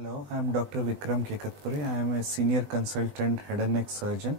Hello, I am Dr. Vikram Kekatpuri. I am a senior consultant head and neck surgeon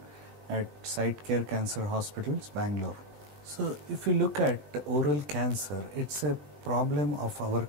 at SiteCare Cancer Hospitals, Bangalore. So, if you look at oral cancer, it's a problem of our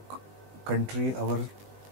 country, our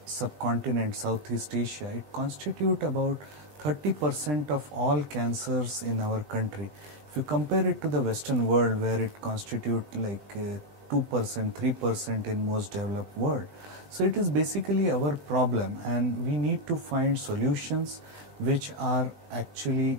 subcontinent, Southeast Asia. It constitutes about 30% of all cancers in our country. If you compare it to the Western world, where it constitutes like 2%, 3% in most developed world. So it is basically our problem, and we need to find solutions which are actually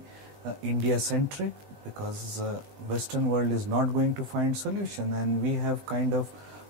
India-centric, because Western world is not going to find solution, and we have kind of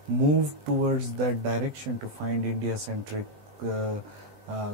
moved towards that direction to find India-centric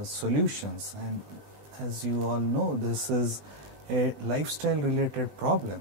solutions. And as you all know, this is a lifestyle-related problem.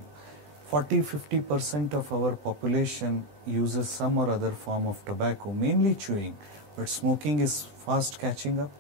40–50% of our population uses some or other form of tobacco, mainly chewing, but smoking is fast catching up,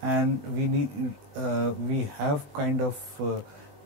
and we have kind of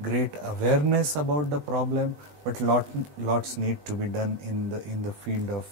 great awareness about the problem, but lots need to be done in the field of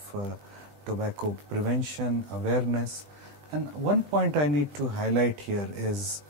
tobacco prevention, awareness. And one point I need to highlight here is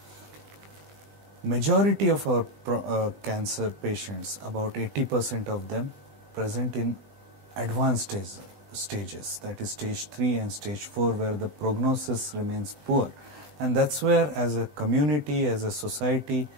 majority of our cancer patients, about 80% of them, present in advanced stages, that is stage 3 and stage 4, where the prognosis remains poor. And that's where, as a community, as a society,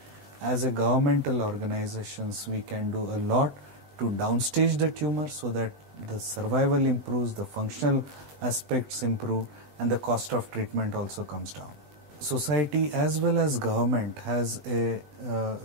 as a governmental organizations, we can do a lot to downstage the tumor so that the survival improves, the functional aspects improve, and the cost of treatment also comes down. Society as well as government has a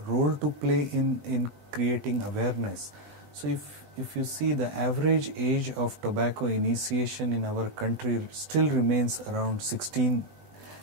role to play in creating awareness. So if you see, the average age of tobacco initiation in our country still remains around 16,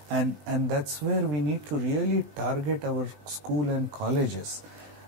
and that's where we need to really target our school and colleges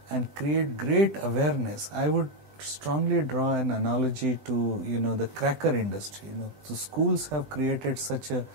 and create great awareness. I would strongly draw an analogy to the cracker industry. The schools have created such a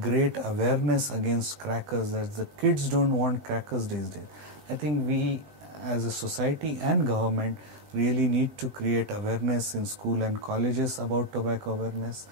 great awareness against crackers that the kids don't want crackers these days. I think we as a society and government really need to create awareness in school and colleges about tobacco awareness.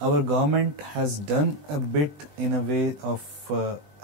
Our government has done a bit in a way of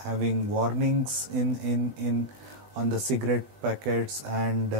having warnings on the cigarette packets and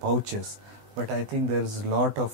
pouches, but I think there's a lot of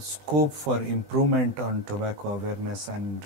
scope for improvement on tobacco awareness and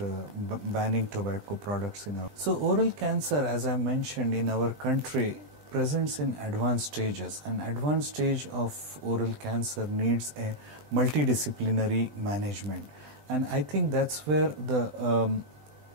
banning tobacco products in our. So oral cancer, as I mentioned, in our country presents in advanced stages. An advanced stage of oral cancer needs a multidisciplinary management, and I think that's where the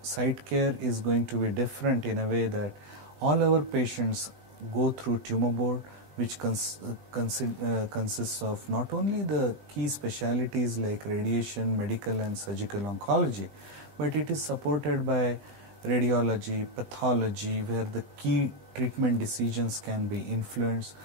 site care is going to be different, in a way that all our patients go through tumor board, which consists of not only the key specialties like radiation, medical and surgical oncology, but it is supported by radiology, pathology, where the key treatment decisions can be influenced.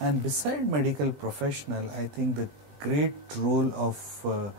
And beside medical professional, I think the great role of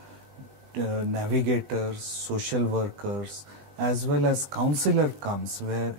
navigators, social workers, as well as counselor comes, where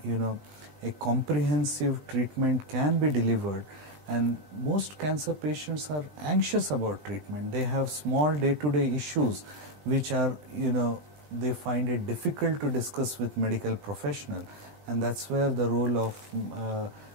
a comprehensive treatment can be delivered. And most cancer patients are anxious about treatment. They have small day-to-day issues which are, they find it difficult to discuss with medical professional, and that's where the role of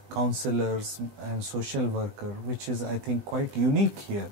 counselors and social worker, which is, I think, quite unique here,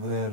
where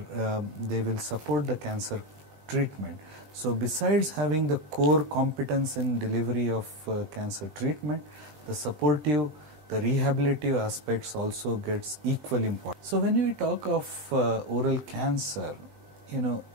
they will support the cancer treatment. So besides having the core competence in delivery of cancer treatment, the supportive, the rehabilitative aspects also gets equal importance. So when we talk of oral cancer,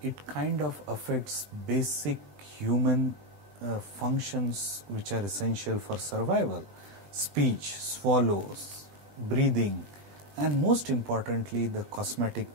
it kind of affects basic human functions which are essential for survival: speech, swallows, breathing, and most importantly the cosmetic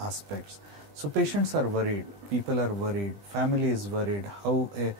aspects. So patients are worried, people are worried, family is worried how a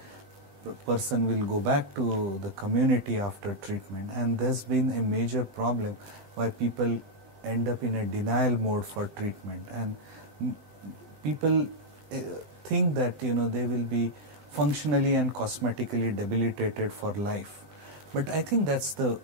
person will go back to the community after treatment, and there's been a major problem why people end up in a denial mode for treatment, and people think that they will be functionally and cosmetically debilitated for life. But I think that's the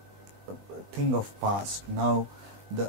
thing of past. Now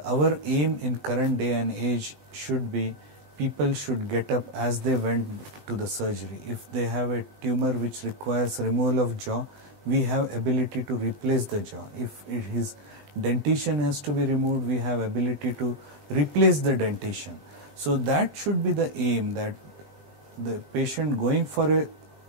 our aim in current day and age should be people should get up as they went to the surgery. If they have a tumor which requires removal of jaw, we have ability to replace the jaw. If his dentition has to be removed, we have ability to replace the dentition. So that should be the aim, that the patient going for a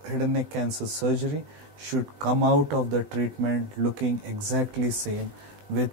head and neck cancer surgery should come out of the treatment looking exactly same, with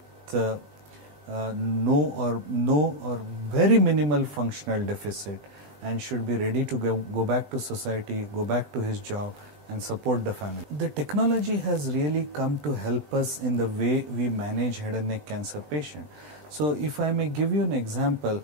no or very minimal functional deficit, and should be ready to go back to society, go back to his job and support the family. The technology has really come to help us in the way we manage head and neck cancer patient. So if I may give you an example,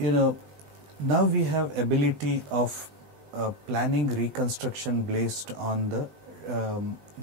now we have ability of planning reconstruction based on the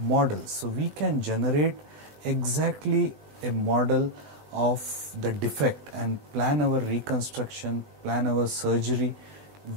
models. So we can generate exactly a model of the defect and plan our reconstruction, plan our surgery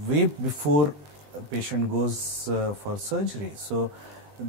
way before a patient goes for surgery. So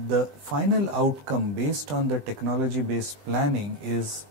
the final outcome based on the technology based planning is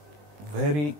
very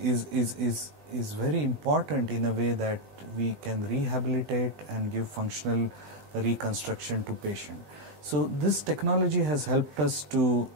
is very important, in a way that we can rehabilitate and give functional reconstruction to patient. So this technology has helped us to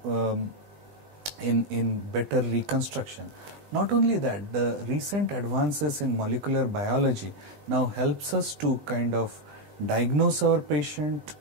in better reconstruction. Not only that, the recent advances in molecular biology now helps us to kind of diagnose our patient,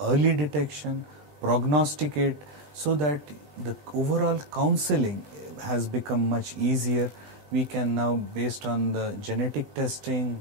early detection, prognosticate, so that the overall counseling has become much easier. We can now, based on the genetic testing,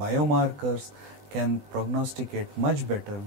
biomarkers, can prognosticate much better.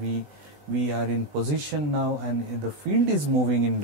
We are in position now, and the field is moving in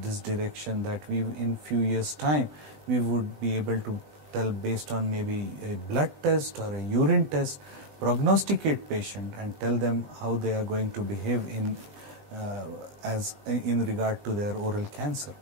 this direction, that we in few years time we would be able to tell, based on maybe a blood test or a urine test, prognosticate patient and tell them how they are going to behave in regard to their oral cancer.